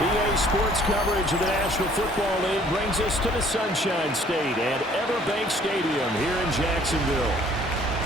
EA Sports coverage of the National Football League brings us to the Sunshine State at Everbank Stadium here in Jacksonville.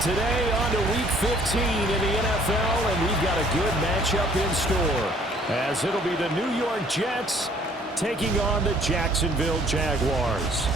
Today on to Week 15 in the NFL, and we've got a good matchup in store, as it'll be the New York Jets taking on the Jacksonville Jaguars.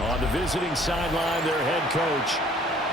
On the visiting sideline, their head coach.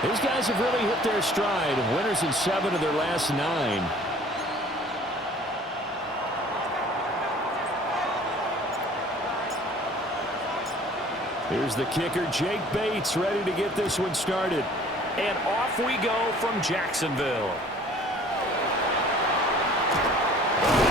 These guys have really hit their stride, winners in 7 of their last 9. Here's the kicker, Jake Bates, ready to get this one started. And off we go from Jacksonville.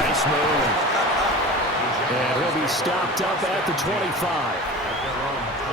Nice move. And he'll be stopped up at the 25.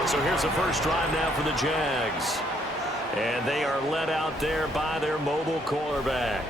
So here's the first drive now for the Jags. And they are led out there by their mobile quarterback.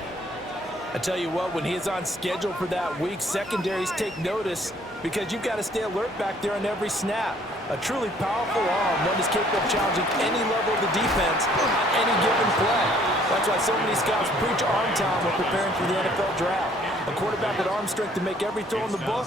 I tell you what, when he's on schedule for that week, secondaries take notice because you've got to stay alert back there on every snap. A truly powerful arm, one is capable of challenging any level of the defense on any given play. That's why so many scouts preach arm talent when preparing for the NFL draft. A quarterback with arm strength to make every throw in the book,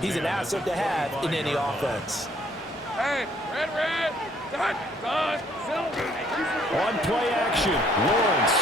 he's an asset to have in any offense. Hey, red, done, on play action, Lawrence.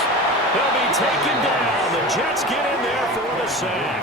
He'll be taken down. The Jets get in there for the sack.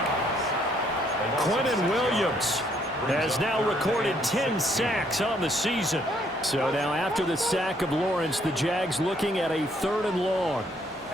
Quentin Williams has now recorded 10 sacks on the season. So now after the sack of Lawrence, the Jags looking at a 3rd and long.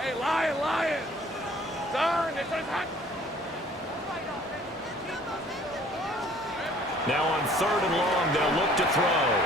Hey, Lion. Darn, it's hot. Now on 3rd and long, they'll look to throw.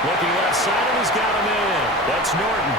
Looking left side, and he's got him in. That's Norton.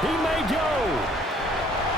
He may go.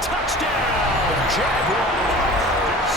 Touchdown, Jaguars.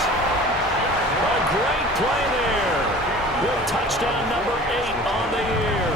A great play there. With touchdown number 8 on the year.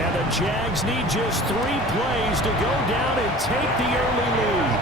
And the Jags need just 3 plays to go down and take the early lead.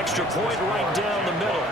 Extra point right down the middle.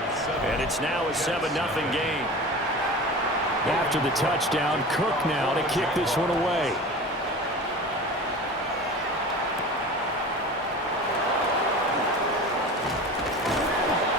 And it's now a 7-0 game. After the touchdown, Cook now to kick this one away.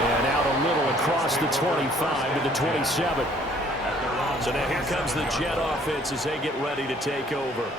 And out a little across the 25 to the 27. So now here comes the Jet offense as they get ready to take over.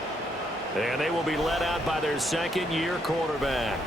And they will be led out by their second-year quarterback.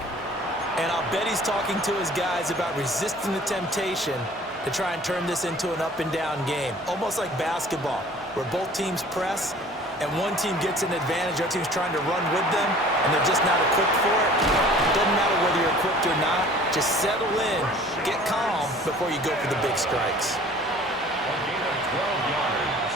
And I'll bet he's talking to his guys about resisting the temptation to try and turn this into an up-and-down game, almost like basketball, where both teams press, and one team gets an advantage, the other team's trying to run with them, and they're just not equipped for it. It doesn't matter whether you're equipped or not. Just settle in, get calm before you go for the big strikes. A gain of 12 yards.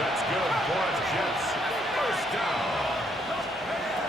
That's good for the Jets. First down.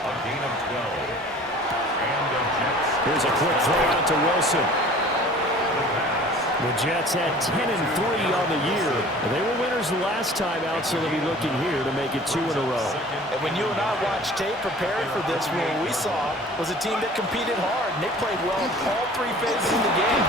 A gain of 12. And the Jets. Here's a quick throw out to Wilson. The pass. The Jets had 10-3 on the year. They were winners the last time out, so they'll be looking here to make it 2 in a row. And when you and I watched tape preparing for this, what we saw was a team that competed hard, and they played well in all 3 phases of the game.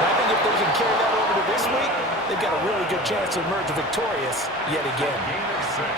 And I think if they can carry that over to this week, they've got a really good chance to emerge victorious yet again.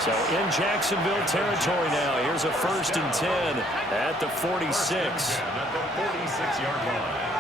So in Jacksonville territory now, here's a 1st and 10 at the 46. At the 46-yard line.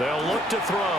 They'll look to throw.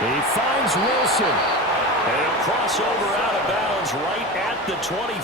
He finds Wilson. And he'll cross over out of bounds right at the 25.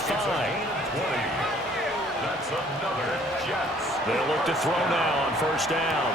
That's another Jets. They'll look to throw now on 1st down.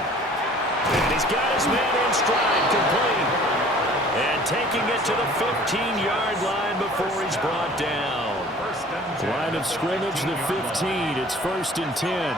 And he's got his man in stride, complete. And taking it to the 15-yard line before he's brought down. Line of scrimmage, the 15. It's 1st and 10.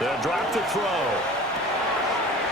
They'll drop the throw.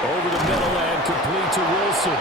Over the middle and complete to Wilson.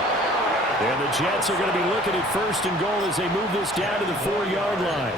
And the Jets are going to be looking at 1st and goal as they move this down to the 4-yard line.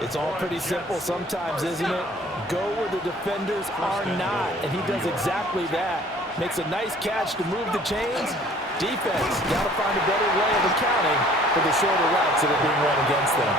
It's all pretty simple sometimes, isn't it? Go where the defenders are not, and he does exactly that. Makes a nice catch to move the chains. Defense, got to find a better way of accounting for the shorter routes that are being run against them.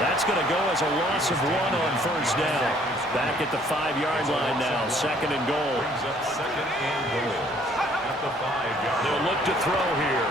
That's going to go as a loss of 1 on 1st down. Back at the 5-yard line now, 2nd and goal. Brings up 2nd and goal at the 5-yard line. They'll look to throw here.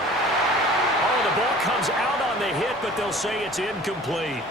Oh, the ball comes out on the hit, but they'll say it's incomplete.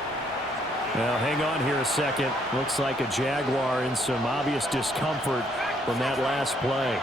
Now, hang on here a second. Looks like a Jaguar in some obvious discomfort from that last play.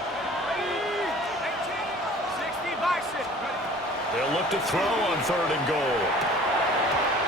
They'll look to throw on 3rd and goal.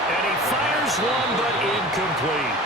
And he fires one, but incomplete.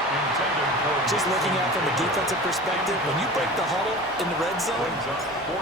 Just looking at it from a defensive perspective, when you break the huddle in the red zone,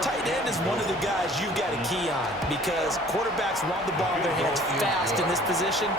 tight end is one of the guys you've got to key on because quarterbacks want the ball in their hands fast in this position,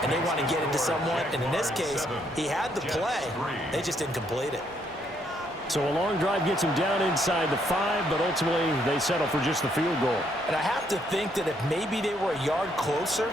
and they want to get it to someone. And in this case, he had the play. They just didn't complete it. So a long drive gets him down inside the 5, but ultimately they settle for just the field goal. And I have to think that if maybe they were a yard closer,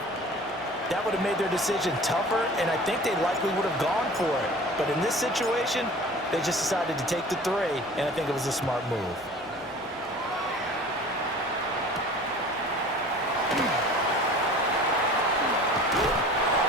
that would have made their decision tougher, and I think they likely would have gone for it. But in this situation, they just decided to take the 3, and I think it was a smart move.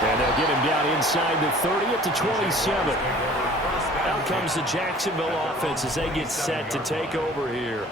And they'll get him down inside the 30 at the 27. Out comes the Jacksonville offense as they get set to take over here.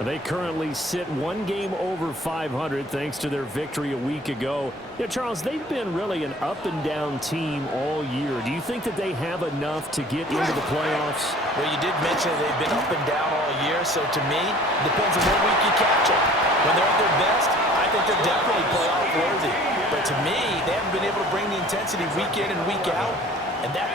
They currently sit 1 game over 500 thanks to their victory a week ago. Yeah, Charles, they've been really an up-and-down team all year. Do you think that they have enough to get into the playoffs? Well, you did mention they've been up and down all year, so to me, it depends on what week you catch them. When they're at their best, I think they're definitely playoff worthy. But to me, they haven't been able to bring the intensity week in and week out, and that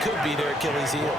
could be their Achilles heel.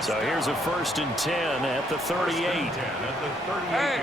So here's a 1st and 10 at the 38. Hey.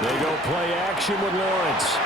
They go play action with Lawrence.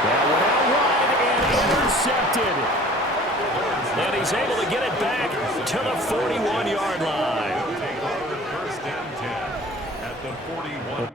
That went out wide and intercepted. And he's able to get it back to the 41-yard line. First and 10 at the 41.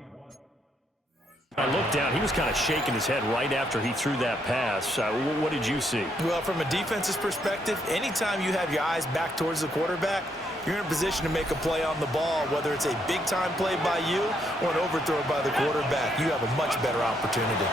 I looked down. He was kind of shaking his head right after he threw that pass. What did you see? Well, from a defense's perspective, anytime you have your eyes back towards the quarterback, you're in a position to make a play on the ball, whether it's a big-time play by you or an overthrow by the quarterback. You have a much better opportunity.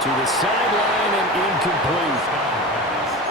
To the sideline and incomplete.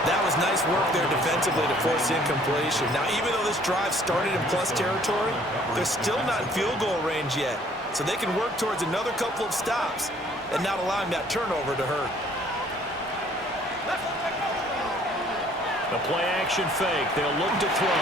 That was nice work there defensively to force incompletion. Now, even though this drive started in plus territory, they're still not in field goal range yet. So they can work towards another couple of stops and not allowing that turnover to hurt. The play action fake. They'll look to throw.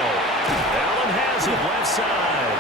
Allen has it left side.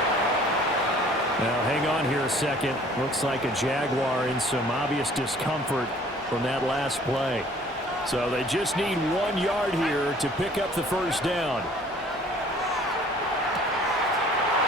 Now, hang on here a second. Looks like a Jaguar in some obvious discomfort from that last play. So they just need 1 yard here to pick up the 1st down.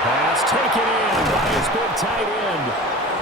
Pass taken in by his big tight end.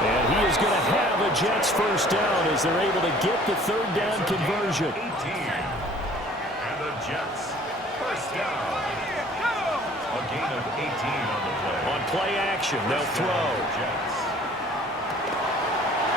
And he is going to have a Jets 1st down as they're able to get the 3rd down conversion. 18. And the Jets 1st down. A gain of 18 on the play. On play action, they'll throw. Jets.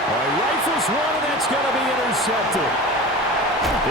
Rifles one, and that's going to be intercepted.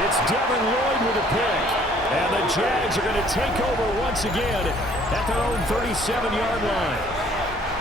It's Devin Lloyd with a pick. And the Jags are going to take over once again at their own 37-yard line.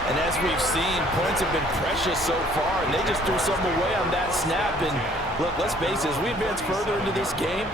And as we've seen, points have been precious so far, and they just threw some away on that snap. And look, let's face it, as we advance further into this game,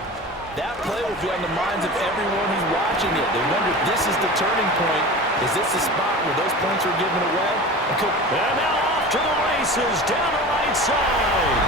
that play will be on the minds of everyone who's watching it. They wonder if this is the turning point. Is this the spot where those points are given away? And now off to the races, down the right side.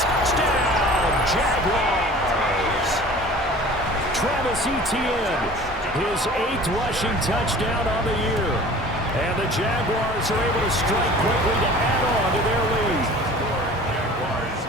Touchdown, Jaguars. Travis Etienne, his 8th rushing touchdown on the year. And the Jaguars are able to strike quickly to add on to their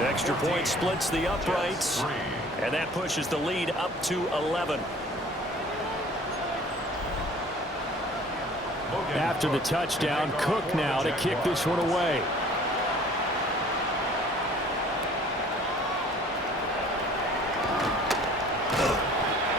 lead. Extra point splits the uprights, and that pushes the lead up to 11. After the touchdown, Cook now to kick this one away.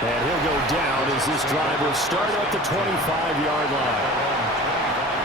And he'll go down as this drive will start at the 25-yard line.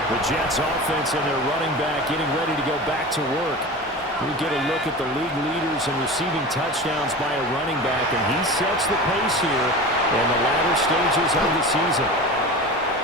The Jets offense and their running back getting ready to go back to work. We get a look at the league leaders in receiving touchdowns by a running back, and he sets the pace here in the latter stages of the season.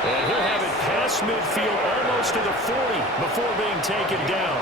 And he'll have it past midfield almost to the 40 before being taken down.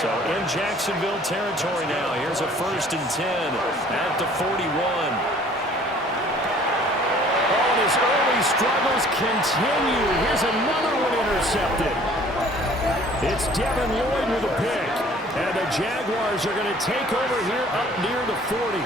So in Jacksonville territory now. Here's a 1st and 10 at the 41. His early struggles continue. Here's another one intercepted. It's Devin Lloyd with a pick. And the Jaguars are going to take over here up near the 40.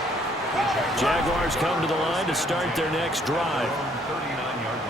Jaguars come to the line to start their next drive.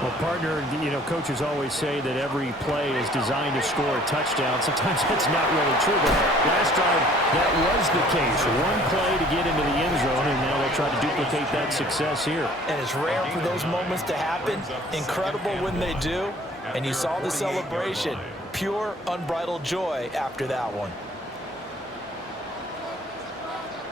Well, partner, coaches always say that every play is designed to score a touchdown. Sometimes that's not really true, but last drive, that was the case. One play to get into the end zone, and now they'll try to duplicate that success here. And it's rare for those moments to happen. Incredible when they do. And you saw the celebration. Pure, unbridled joy after that one.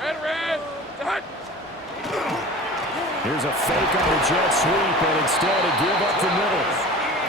Red, touch! Here's a fake on the jet sweep, and instead a give up the middle.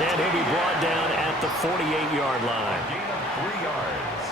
And he'll be brought down at the 48-yard line. Gain of 3 yards.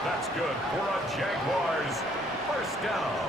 That's good for a Jaguars. First down.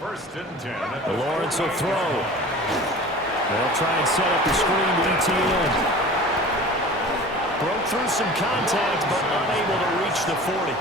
1st and 10. Lawrence will throw. They'll try and set up the screen to ETN. Broke through some contact, but unable to reach the 40.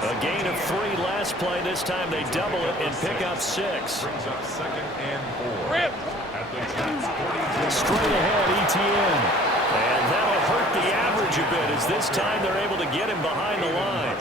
A gain of 3 last play. This time they double it and pick up 6. Brings up 2nd and 4. Rip! At the JAX 42. Straight ahead, ETN. And that'll hurt the average a bit as this time they're able to get him behind the line.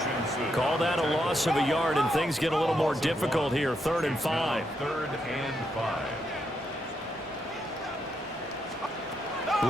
Call that a loss of a yard, and things get a little more difficult here. 3rd and 5. 3rd and 5.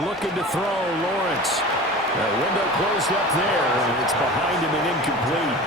Looking to throw, Lawrence. The window closed up there, and it's behind him and incomplete.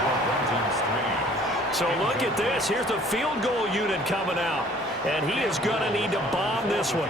So look at this. Here's the field goal unit coming out. And he is going to need to bomb this one.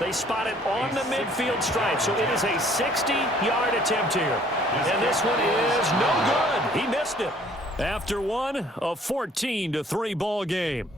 They spot it on the midfield stripe, so it is a 60-yard attempt here. And this one is no good. He missed it. After one, a 14-3 ball game.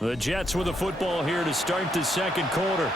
The Jets with the football here to start the 2nd quarter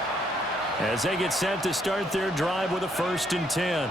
as they get set to start their drive with a 1st and 10.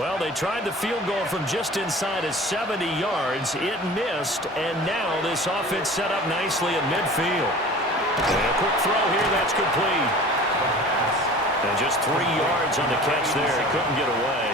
Well, they tried the field goal from just inside of 70 yards. It missed, and now this offense set up nicely at midfield. And a quick throw here, that's complete. And just 3 yards on the catch there. He couldn't get away.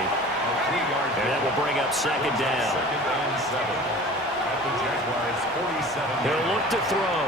And that will bring up 2nd down. 2nd and 7. At the Jaguars 47. They'll look to throw.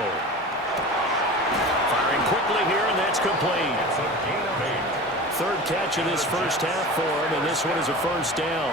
Firing quickly here, and that's complete. It's a gain of 8. 3rd catch of this first half for him, and this one is a 1st down.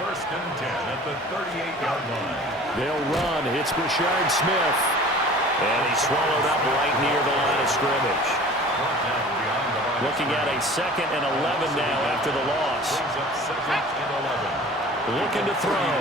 1st and 10 at the 38-yard line. They'll run. It's Brashard Smith. And he's swallowed up right near the line of scrimmage. Looking at a 2nd and 11 now after the loss. Brings up 2nd and 11. Looking to throw.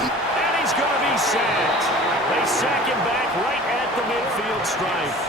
And he's going to be sacked. They sack him back right at the midfield stripe.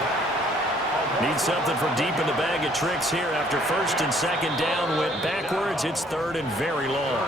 Need something from deep in the bag of tricks here after 1st and 2nd down. Went backwards. It's 3rd and very long.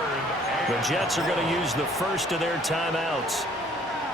The Jets are going to use the first of their timeouts.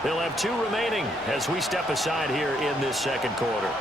They'll have 2 remaining as we step aside here in this second quarter.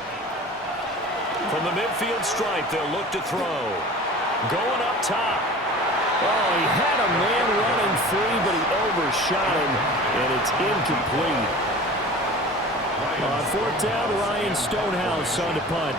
From the midfield stripe, they'll look to throw. Going up top. Oh, he had a man running free, but he overshot him, and it's incomplete. On 4th down, Ryan Stonehouse on the punt.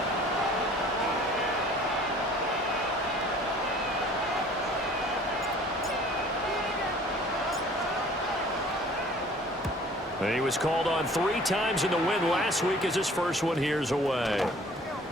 He was called on 3 times in the win last week as his first one here's away.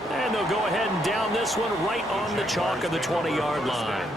And they'll go ahead and down this one right on the chalk of the 20-yard line.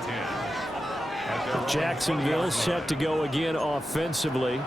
Jacksonville set to go again offensively.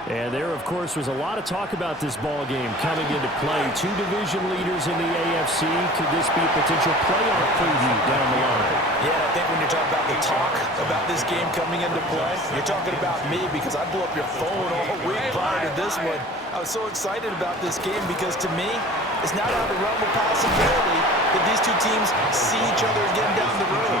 And there, of course, was a lot of talk about this ball game coming into play. 2 division leaders in the AFC. Could this be a potential playoff preview down the line? Yeah, I think when you're talking about the talk about this game coming into play, you're talking about me because I blew up your phone all week prior to this one. I was so excited about this game because, to me, it's not out of the realm of possibility that these 2 teams see each other again down the road.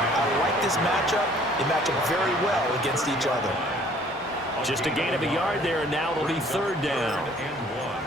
I like this matchup. They match up very well against each other. Just a gain of a yard there, and now it'll be 3rd down.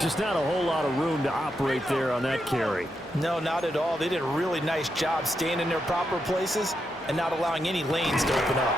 Just not a whole lot of room to operate there on that carry. No, not at all. They did a really nice job staying in their proper places and not allowing any lanes to open up.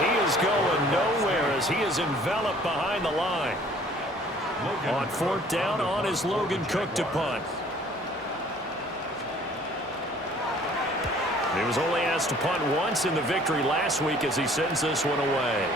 He is going nowhere as he is enveloped behind the line. On 4th down, on is Logan Cook to punt. He was only asked to punt once in the victory last week as he sends this one away.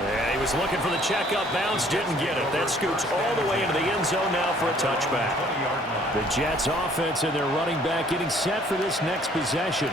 Yeah, he was looking for the checkup bounce, didn't get it. That scoots all the way into the end zone now for a touchback. The Jets offense and their running back getting set for this next possession.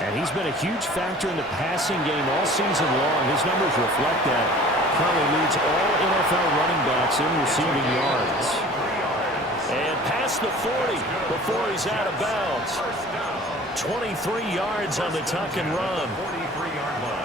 And he's been a huge factor in the passing game all season long. His numbers reflect that. Currently leads all NFL running backs in receiving yards. And past the 40 before he's out of bounds. 23 yards on the tuck and run.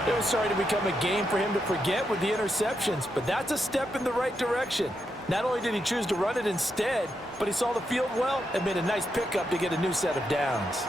It was starting to become a game for him to forget with the interceptions, but that's a step in the right direction. Not only did he choose to run it instead, but he saw the field well and made a nice pickup to get a new set of downs.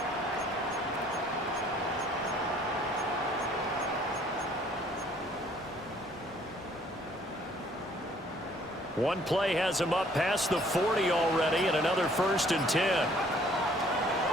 One play has him up past the 40 already, and another 1st and 10.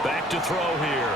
Back to throw here.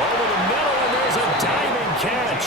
Over the middle, and there's a diving catch.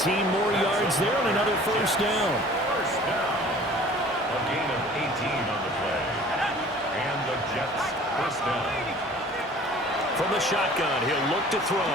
18 more yards there and another 1st down. First down. A gain of 18 on the play. And the Jets first down. From the shotgun, he'll look to throw.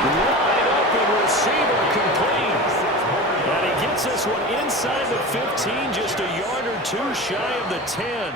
Wide open receiver complete. And he gets this one inside the 15, just a yard or 2 shy of the 10.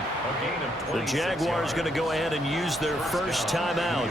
The Jaguars going to go ahead and use their first timeout.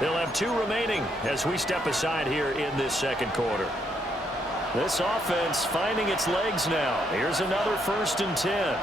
They'll have 2 remaining as we step aside here in this second quarter. This offense finding its legs now. Here's another 1st and 10.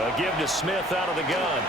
A give to Smith out of the gun.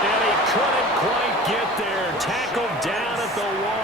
And he couldn't quite get there. Tackled down at the 1.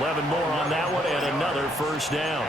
11 more on that one, and another 1st down.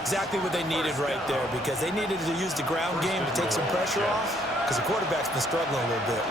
Exactly what they needed right there, because they needed to use the ground game to take some pressure off, because the quarterback's been struggling a little bit.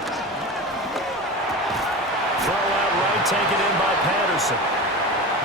Throw out right, taken in by Patterson.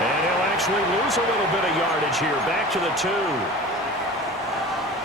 And he'll actually lose a little bit of yardage here. Back to the 2.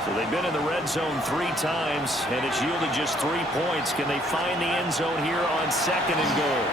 So they've been in the red zone 3 times, and it's yielded just 3 points. Can they find the end zone here on 2nd and goal?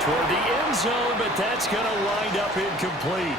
Toward the end zone, but that's going to wind up incomplete.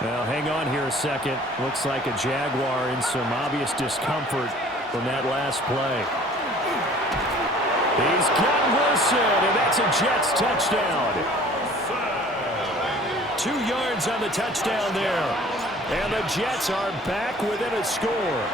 Well, hang on here a second. Looks like a Jaguar in some obvious discomfort from that last play. He's got Wilson, and that's a Jets touchdown. 2 yards on the touchdown there. And the Jets are back within a score.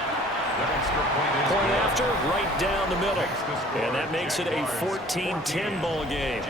Point after, right down the middle. And that makes it a 14-10 ball game.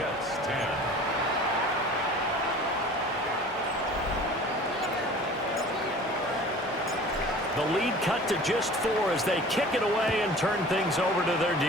The lead cut to just 4 as they kick it away and turn things over to their D.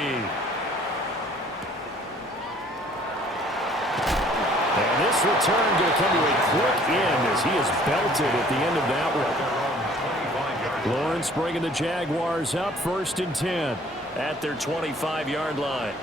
And this return going to come to a quick end as he is belted at the end of that one. Lawrence bringing the Jaguars up 1st and 10 at their 25-yard line.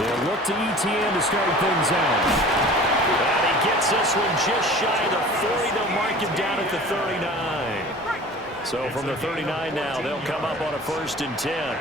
They'll look to ETN to start things out. And he gets this one just shy of the 40. They'll mark him down at the 39. So from the 39 now, they'll come up on a 1st and 10.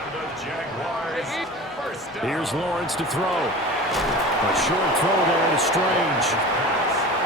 Here's Lawrence to throw. A short throw there to Strange.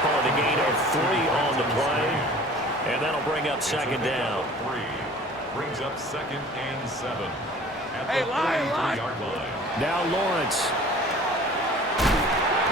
Calling a gain of 3 on the play. And that'll bring up 2nd down. Brings up 2nd and 7. Hey, line. Now Lawrence.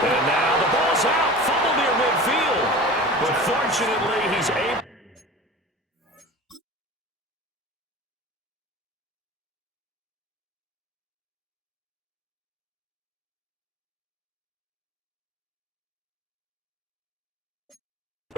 And now the ball's out. Fumble near midfield. But fortunately, he's able.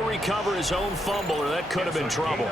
to recover his own fumble, or that could have been trouble.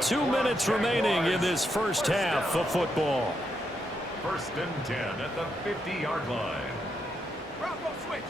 2 minutes remaining in this first half of football. 1st and 10 at the 50-yard line. Rocco switch.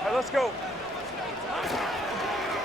All right, let's go.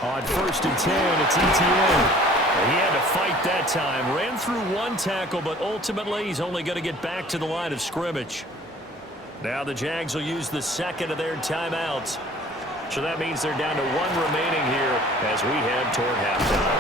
On 1st and 10, it's ETN. He had to fight that time. Ran through one tackle, but ultimately he's only going to get back to the line of scrimmage. Now the Jags will use the second of their timeouts. So that means they're down to 1 remaining here as we head toward halftime.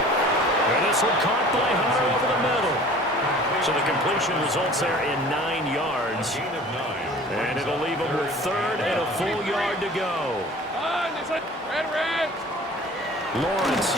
And this one caught by Hunter over the middle. So the completion results there in 9 yards. And it'll leave them with 3rd and a full yard to go. Red. Lawrence.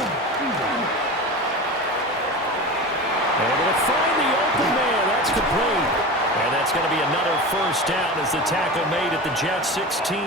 Able to find the open man. That's complete. And that's going to be another 1st down as the tackle made at the Jets 16. A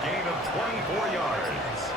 gain of 24 yards.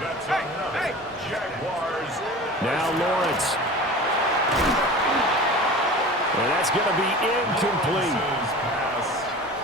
That's another Jaguars. Now Lawrence. And that's going to be incomplete.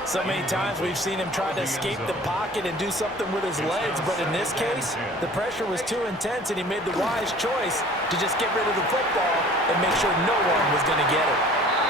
So many times we've seen him try to escape the pocket and do something with his legs, but in this case, the pressure was too intense and he made the wise choice to just get rid of the football and make sure no one was going to get it.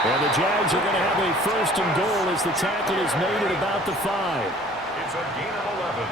And the Jags are going to have a 1st and goal as the tackle is made at about the 5. It's a gain of 11.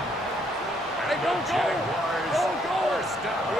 Hey, go.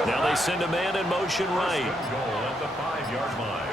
Now they send a man in motion right. Goal at the 5-yard line.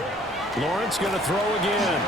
Lawrence going to throw again.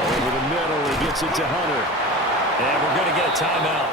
Over the middle, he gets it to Hunter. And we're going to get a timeout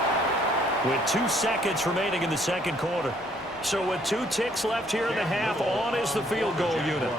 with 2 seconds remaining in the 2nd quarter. So with 2 ticks left here in the half, on is the field goal unit.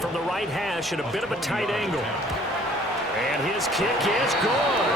From the right hash at a bit of a tight angle. And his kick is good.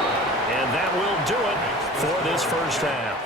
And that will do it for this first half.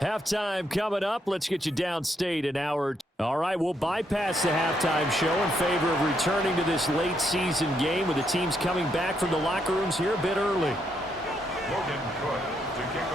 Halftime coming up. Let's get you downstate an hour. All right, we'll bypass the halftime show in favor of returning to this late season game with the teams coming back from the locker rooms here a bit early.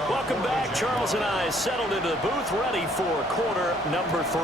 Welcome back. Charles and I settled into the booth ready for quarter number 3.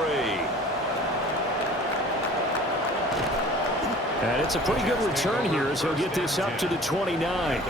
And it's a pretty good return here as he'll get this up to the 29.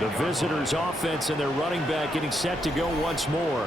The visitors' offense and their running back getting set to go once more.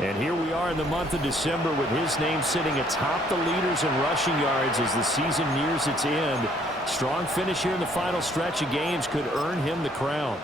And here we are in the month of December with his name sitting atop the leaders in rushing yards as the season nears its end. Strong finish here in the final stretch of games could earn him the crown.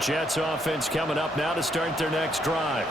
Jets offense coming up now to start their next drive.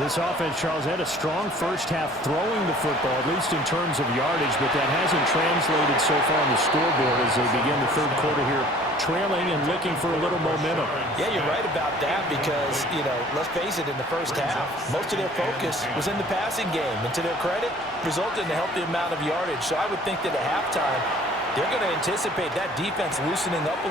This offense, Charles, had a strong first half throwing the football, at least in terms of yardage, but that hasn't translated so far on the scoreboard as they begin the 3rd quarter here, trailing and looking for a little momentum. Yeah, you're right about that because, let's face it, in the first half, most of their focus was in the passing game. And to their credit, resulted in a healthy amount of yardage. So I would think that at halftime, they're going to anticipate that defense loosening up a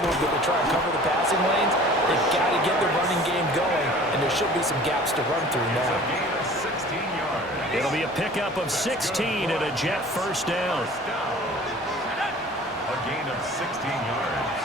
little bit to try and cover the passing lanes. They've got to get the running game going, and there should be some gaps to run through now. It'll be a pickup of 16 and a Jet 1st down. A gain of 16 yards.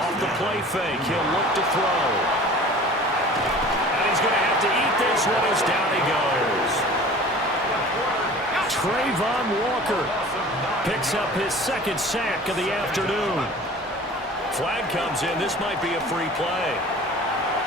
Off the play fake, he'll look to throw. And he's going to have to eat this one as down he goes. Trayvon Walker picks up his 2nd sack of the afternoon. Flag comes in. This might be a free play.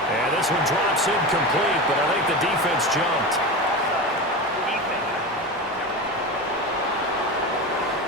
And this one drops incomplete, but I think the defense jumped.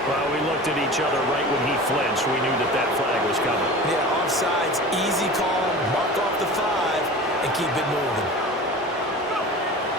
Well, we looked at each other right when he flinched. We knew that that flag was coming. Yeah, offsides, easy call, mark off the 5, and keep it moving.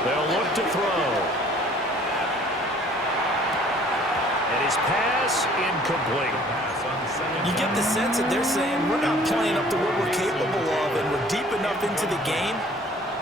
They'll look to throw. And his pass incomplete. You get the sense that they're saying we're not playing up to what we're capable of, and we're deep enough into the game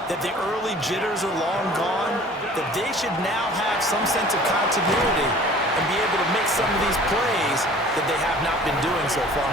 that the early jitters are long gone, that they should now have some sense of continuity and be able to make some of these plays that they have not been doing so far.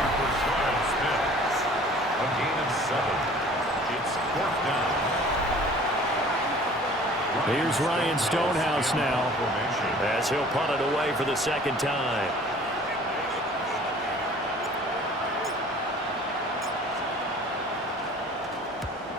A gain of 7. It's 4th down. Here's Ryan Stonehouse now as he'll punt it away for the second time.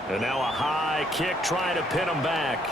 And now a high kick trying to pin him back.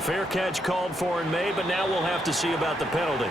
Fair catch called for and made, but now we'll have to see about the penalty.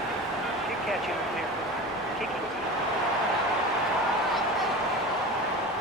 Kick catch unclear. Kicking.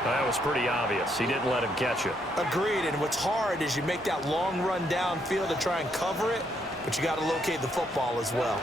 That was pretty obvious. He didn't let him catch it. Agreed, and what's hard is you make that long run downfield to try and cover it, but you got to locate the football as well.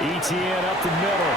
ETN up the middle.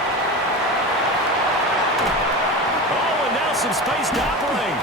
Oh, and now some space to operate.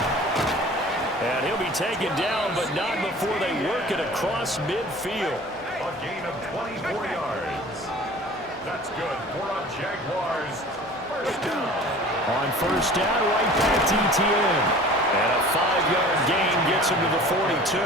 And he'll be taken down, but not before they work it across midfield. A gain of 24 yards. That's good for a Jaguars. 1st down. On 1st down, right back to ETN. And a 5-yard gain gets him to the 42.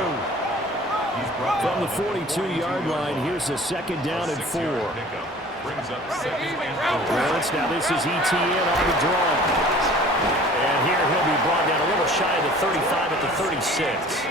From the 42-yard line, here's a 2nd down and 4. Brings up 2nd and 4. Now this is ETN on the draw. And here he'll be brought down a little shy of the 35 at the 36.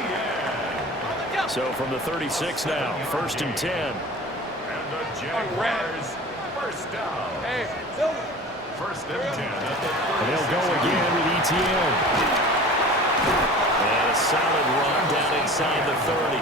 So from the 36 now, 1st and 10. And the Jaguars 1st down. Hey, Silver. 1st and 10 at the 36. And he'll go again with ETN. And a solid run down inside the 30.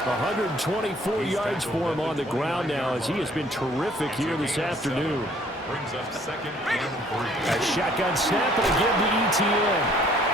124 yards for him on the ground now as he has been terrific here this afternoon. Brings up 2nd and 3. A shotgun snap and again to ETN.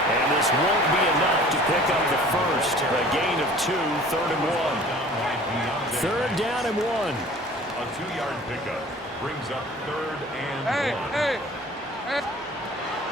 And this won't be enough to pick up the first. A gain of 2, 3rd and 1. 3rd down and 1. A 2-yard pickup. Brings up 3rd and 1. Hey.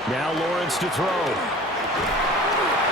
Now Lawrence to throw.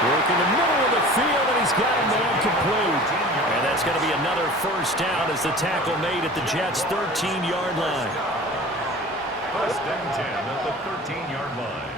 Work in the middle of the field, and he's got a man complete. And that's going to be another 1st down as the tackle made at the Jets' 13-yard line. 1st and 10 at the 13-yard line.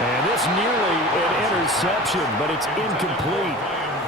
And this nearly an interception, but it's incomplete.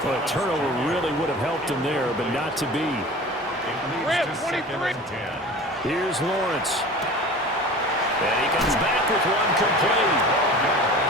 Well, a turnover really would have helped him there, but not to be. It leads to 2nd and 10. Here's Lawrence. And he comes back with one complete.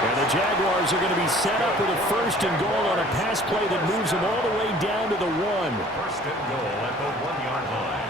And the Jaguars are going to be set up with a 1st and goal on a pass play that moves them all the way down to the 1. 1st and goal at the 1-yard line.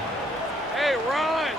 Hey, Ron.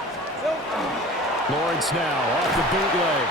Lawrence now off the bootleg.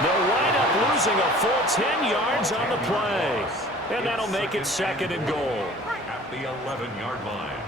They'll wind up losing a full 10 yards on the play. And that'll make it 2nd and goal. At the 11-yard line.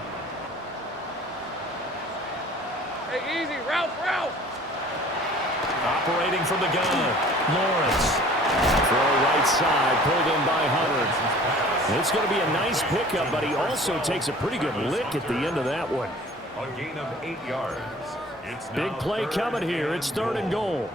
Hey, easy. Ralph. Operating from the gun. Lawrence. Throw right side, pulled in by Hunter. It's going to be a nice pickup, but he also takes a pretty good lick at the end of that one. A gain of 8 yards. It's Big play coming here. It's 3rd and goal.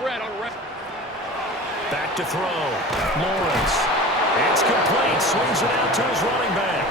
Fred on right. Back to throw. Lawrence. It's complete. Swings it out to his running back.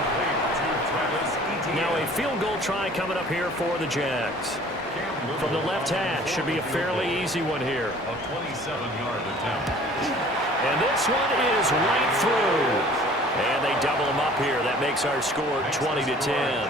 Now a field goal try coming up here for the Jags. From the left hash. Should be a fairly easy one here. A 27-yard attempt. And this one is right through. And they double them up here. That makes our score 20-10.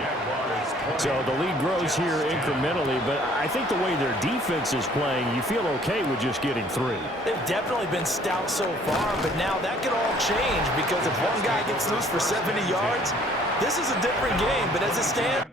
So the lead grows here incrementally, but I think the way their defense is playing, you feel okay with just getting 3. They've definitely been stout so far, but now that could all change because if one guy gets loose for 70 yards, this is a different game. But as it stands,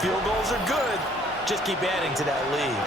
field goals are good. Just keep adding to that lead.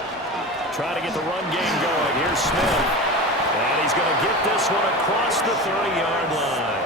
Try to get the run game going. Here's Smith. And he's going to get this one across the 30-yard line.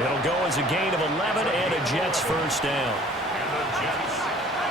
It'll go as a gain of 11 and a Jets 1st down. And the Jets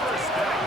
1st down.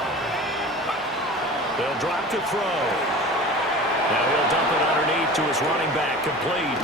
They'll drop to throw. Now he'll dump it underneath to his running back, complete.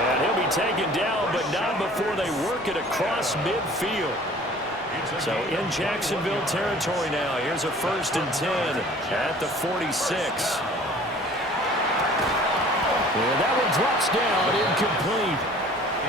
And he'll be taken down, but not before they work it across midfield. So in Jacksonville territory now. Here's a 1st and 10 at the 46. drops down, incomplete.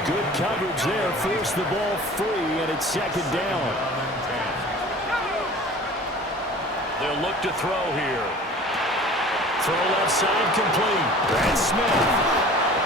Good coverage there, forced the ball free, and it's second down. They'll look to throw here. Throw left side complete. That's Smith.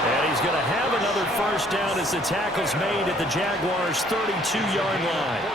And he's going to have another first down as the tackle's made at the Jaguars' 32-yard line.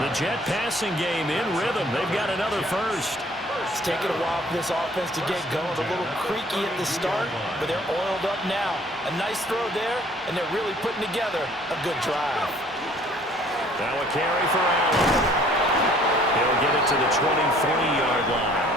The Jet passing game in rhythm. They've got another first. It's taken a while for this offense to get going. A little creaky at the start, but they're oiled up now. A nice throw there, and they're really putting together a good drive. Now a carry for Allen. He'll get it to the 23-yard line.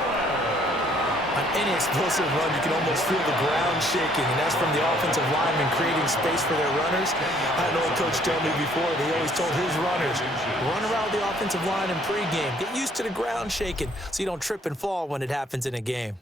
On any explosive run, you can almost feel the ground shaking, and that's from the offensive linemen creating space for their runners. I had an old coach tell me before, he always told his runners, run around the offensive line in pregame. Get used to the ground shaking so you don't trip and fall when it happens in a game.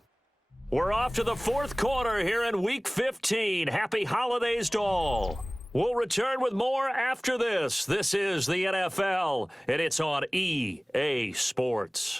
We're off to the fourth quarter here in Week 15. Happy holidays to all. We'll return with more after this. This is the NFL, and it's on EA Sports.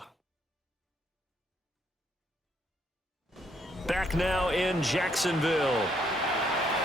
Back now in Jacksonville.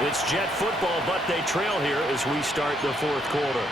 It's Jet football, but they trail here as we start the fourth quarter.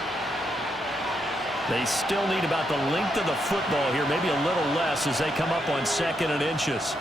They still need about the length of the football here, maybe a little less as they come up on 2nd and inches.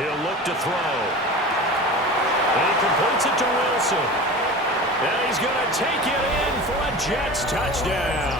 He'll look to throw. And he completes it to Wilson. And he's going to take it in for a Jets touchdown.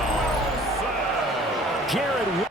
Garrett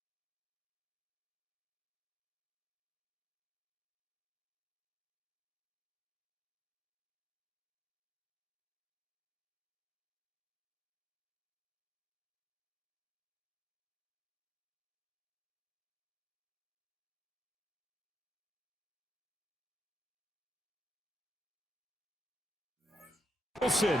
Wilson,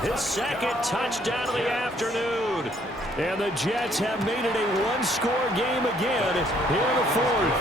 his second touchdown of the afternoon. And the Jets have made it a one-score game again here in the fourth.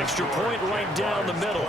Extra point right down the middle.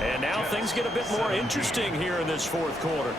And now things get a bit more interesting here in this fourth quarter.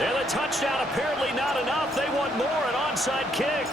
And the touchdown apparently not enough. They want more, an onside kick.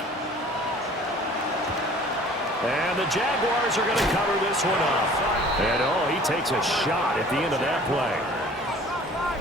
And the Jaguars are going to cover this one up. And, he takes a shot at the end of that play.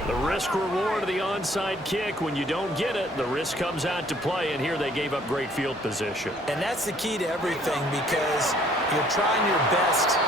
The risk-reward of the onside kick, when you don't get it, the risk comes out to play, and here they gave up great field position. And that's the key to everything, because you're trying your best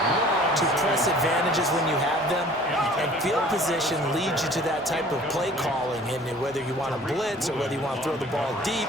to press advantages when you have them, and field position leads you to that type of play calling, and whether you want to blitz or whether you want to throw the ball deep,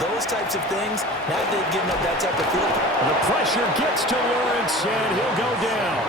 those types of things, now they've given up that type of field. The pressure gets to Lawrence, and he'll go down.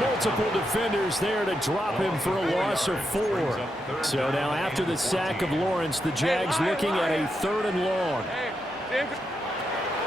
Multiple defenders there to drop him for a loss of 4. So now after the sack of Lawrence, the Jags looking at a 3rd and long.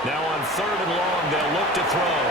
Now on 3rd and long, they'll look to throw.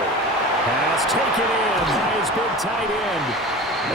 Pass taken in by his big tight end.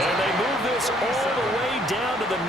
And they move this all the way down to the 9.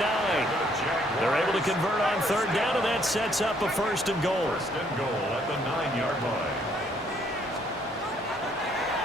They're able to convert on 3rd down, and that sets up a 1st and goal. 1st and goal at the 9-yard line.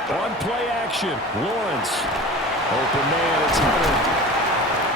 On play action, Lawrence. Open man, it's Hunt.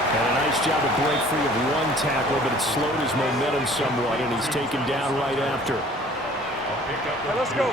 And a nice job to break free of one tackle, but it slowed his momentum somewhat, and he's taken down right after. A pickup. Let's go.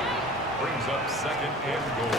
Brings up 2nd and goal.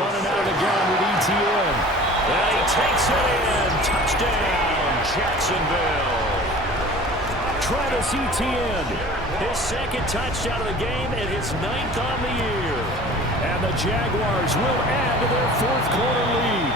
Running out of the gun with ETN. And he takes it in. Touchdown, Jacksonville. Travis Etienne, his 2nd touchdown of the game and his 9th on the year. And the Jaguars will add to their 4th quarter lead.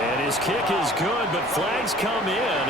And his kick is good, but flags come in.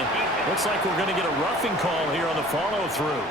Looks like we're going to get a roughing call here on the follow-through.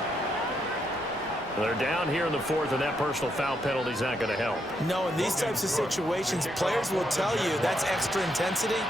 They're down here in the 4th, and that personal foul penalty is not going to help. No, in these types of situations, players will tell you that's extra intensity.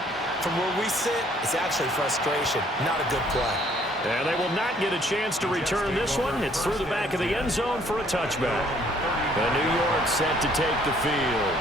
From where we sit, it's actually frustration, not a good play. And they will not get a chance to return this one. It's through the back of the end zone for a touchback. And New York set to take the field.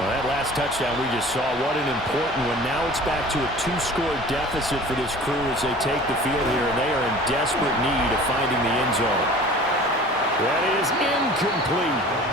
Well, that last touchdown we just saw, what an important one. Now it's back to a 2-score deficit for this crew as they take the field here, and they are in desperate need of finding the end zone. That is incomplete.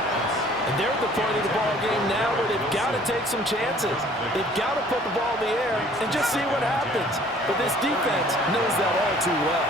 And they're at the point of the ball game now where they've got to take some chances. They've got to put the ball in the air and just see what happens. But this defense knows that all too well.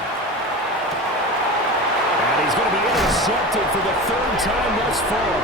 And he's going to be intercepted for the 3rd time thus far.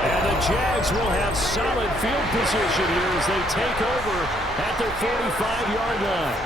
And the Jags will have solid field position here as they take over at their 45-yard line.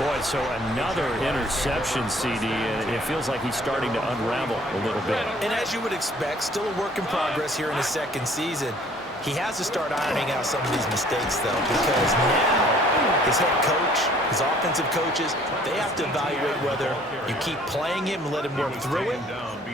Boy, so another interception, CD, and it feels like he's starting to unravel a little bit. And as you would expect, still a work in progress here in his 2nd season. He has to start ironing out some of these mistakes, though, because now his head coach, his offensive coaches, they have to evaluate whether you keep playing him and let him work through it,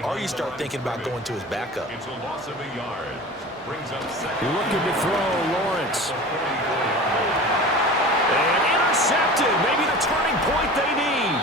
or you start thinking about going to his backup. It's a loss of a yard. Brings up 2nd. Looking to throw, Lawrence. And intercepted. Maybe the turning point they need.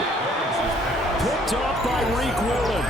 Picked off by Reek Willen.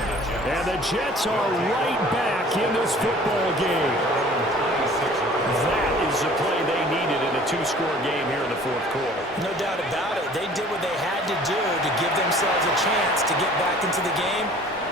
And the Jets are right back in this football game. That is the play they needed in a 2-score game here in the 4th quarter. No doubt about it. They did what they had to do to give themselves a chance to get back into the game.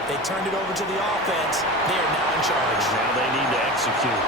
They turned it over to the offense. They are now in charge. Now they need to execute.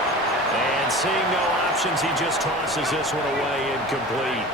And seeing no options, he just tosses this one away incomplete.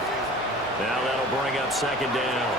Now that'll bring up 2nd down.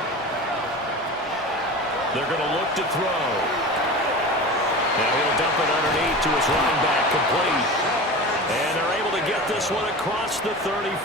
They're going to look to throw. Now he'll dump it underneath to his running back, complete. And they're able to get this one across the 35.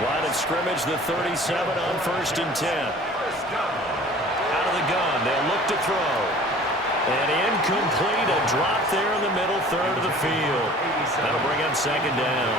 Line of scrimmage, the 37 on 1st and 10. Out of the gun, they'll look to throw. And incomplete, a drop there in the middle 3rd of the field. That'll bring up 2nd down.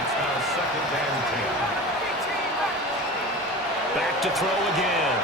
It's now 2nd and 10. Back to throw again.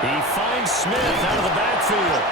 He finds Smith out of the backfield.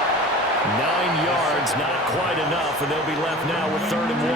9 yards, not quite enough, and they'll be left now with 3rd and 1.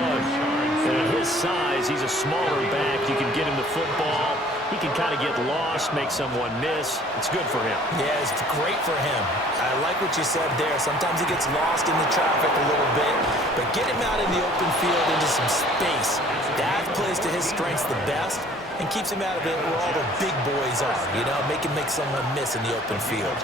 And at his size, he's a smaller back. You can get him the football. He can kind of get lost, make someone miss. It's good for him. Yeah, it's great for him. I like what you said there. Sometimes he gets lost in the traffic a little bit. but get him out in the open field into some space. That plays to his strengths the best and keeps him out of it where all the big boys are, you know, make someone miss in the open field.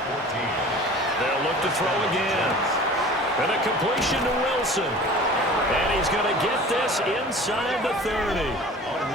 They'll look to throw again. And a completion to Wilson. And he's going to get this inside the 30.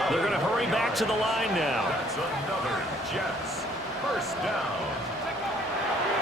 They're going to hurry back to the line now. That's another Jets first down.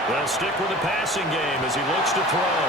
They'll stick with the passing game as he looks to throw.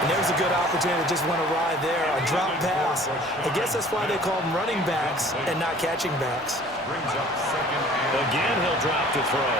And there's a good opportunity to just want to ride there, a drop pass. I guess that's why they call them running backs and not catching backs. Brings up second and Again, he'll drop to throw.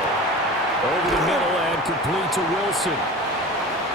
Over the middle and complete to Wilson.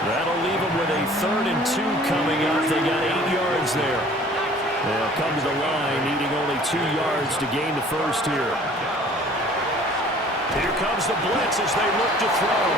That'll leave them with a 3rd and 2 coming up. They got 8 yards there. They'll come to the line, needing only 2 yards to gain the first here. Here comes the blitz as they look to throw.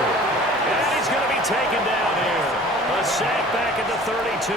And he's going to be taken down here. A sack back at the 32.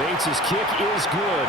Bates' kick is good.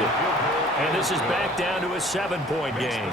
And this is back down to a 7-point game.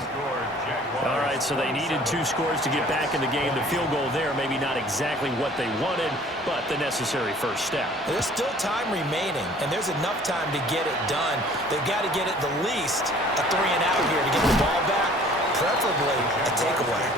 All right, so they needed 2 scores to get back in the game. The field goal there, maybe not exactly what they wanted, but the necessary first step. There's still time remaining, and there's enough time to get it done. They've got to get at the least a 3-and-out here to get the ball back, preferably a takeaway.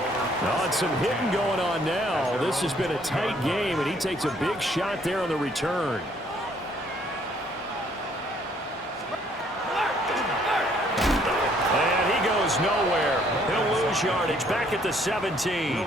Oh, and some hitting going on now. This has been a tight game, and he takes a big shot there on the return. Nowhere. He'll lose yardage back at the 17.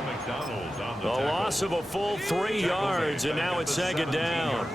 The loss of a full 3 yards, and now it's 2nd down.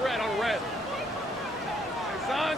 Red on red. Hey, son.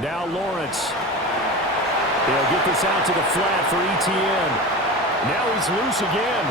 Now Lawrence. They'll get this out to the flat for Etienne. Now he's loose again.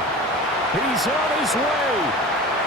He's on his way.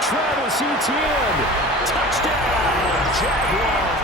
Travis Etienne. Touchdown, Jaguars.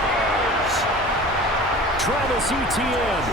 Travis Etienne,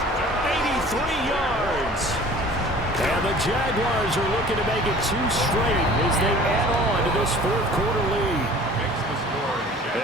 83 yards. And the Jaguars are looking to make it 2 straight as they add on to this 4th quarter lead.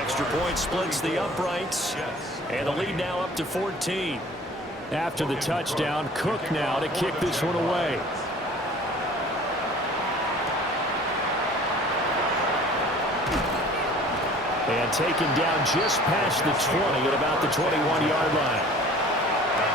Extra point splits the uprights, and the lead now up to 14. After the touchdown, Cook now to kick this one away. And taken down just past the 20 at about the 21-yard line.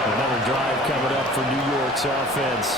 Another drive coming up for New York's offense.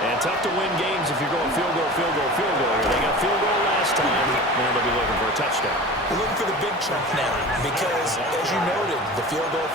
And tough to win games if you're going field goal, field goal, field goal here. They got field goal last time, and they'll be looking for a touchdown. We're looking for the big chunk now because, as you noted, the field goal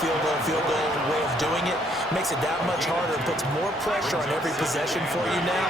way of doing it makes it that much harder and puts more pressure on every possession for you now.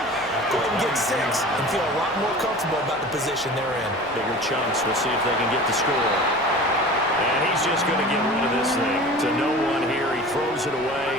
Go ahead and get 6 and feel a lot more comfortable about the position they're in. Bigger chunks. We'll see if they can get the score. And he's just going to get rid of this thing. To no one here. He throws it away,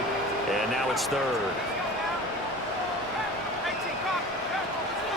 and now it's 3rd.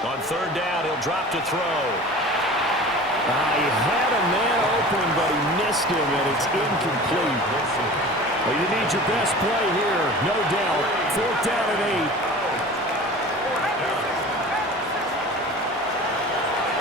On 3rd down, he'll drop to throw. He had a man open, but he missed him, and it's incomplete. Well, you need your best play here, no doubt. 4th down and 8.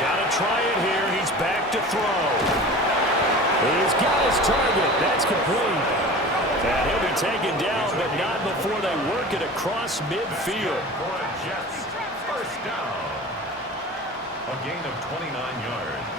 Gotta try it here. He's back to throw. He's got his target. That's complete. And he'll be taken down, but not before they work it across midfield. Jets first down. A gain of 29 yards.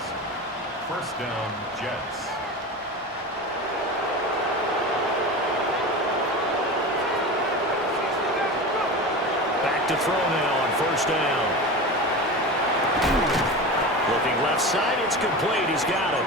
First down, Jets. Back to throw now on 1st down. Looking left side, it's complete. He's got it.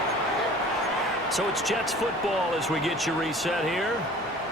So it's Jets football as we get you reset here.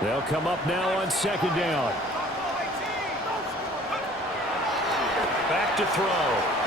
They'll come up now on 2nd down. Back to throw.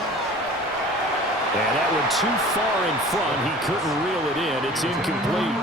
And that one too far in front. He couldn't reel it in. It's incomplete.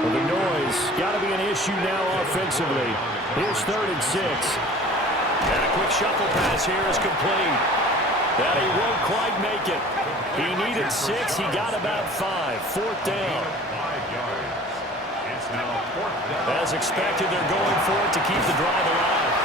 Well, the noise got to be an issue now offensively. Here's 3rd and 6. And a quick shuffle pass here is complete. That he won't quite make it. He needed 6. He got about 5. 4th down. 5 yards. It's now 4th down. As expected, they're going for it to keep the drive alive.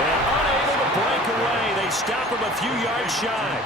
And unable to break away. They stop him a few yards shy.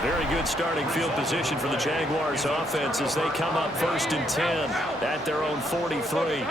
Very good starting field position for the Jaguars offense as they come up 1st and 10 at their own 43.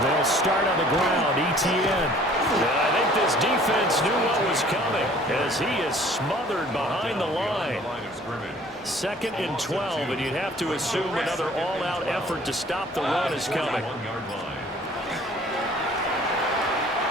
They'll start on the ground. ETN. And I think this defense knew what was coming as he is smothered behind the line. 2nd and 12, and you'd have to assume another all-out effort to stop the run is coming.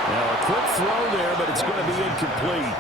Now a quick throw there, but it's going to be incomplete.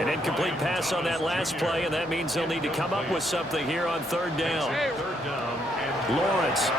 An incomplete pass on that last play, and that means they'll need to come up with something here on 3rd down. Lawrence.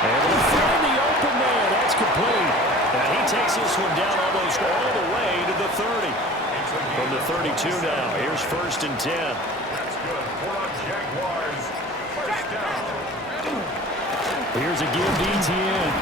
And they'll find the open man. That's complete. And he takes this one down almost all the way to the 30. From the 32 now. Here's 1st and 10. That's good for the Jaguars. 1st down. Here's a give to ETN.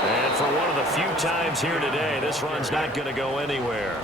And for one of the few times here today, this run's not going to go anywhere.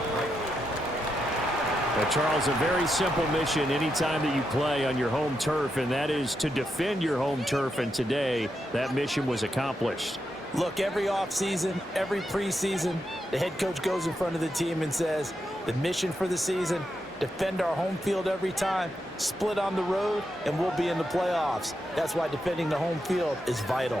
Now, Charles, a very simple mission anytime that you play on your home turf, and that is to defend your home turf, and today that mission was accomplished. Look, every offseason, every preseason, the head coach goes in front of the team and says, the mission for the season, defend our home field every time, split on the road, and we'll be in the playoffs. That's why defending the home field is vital.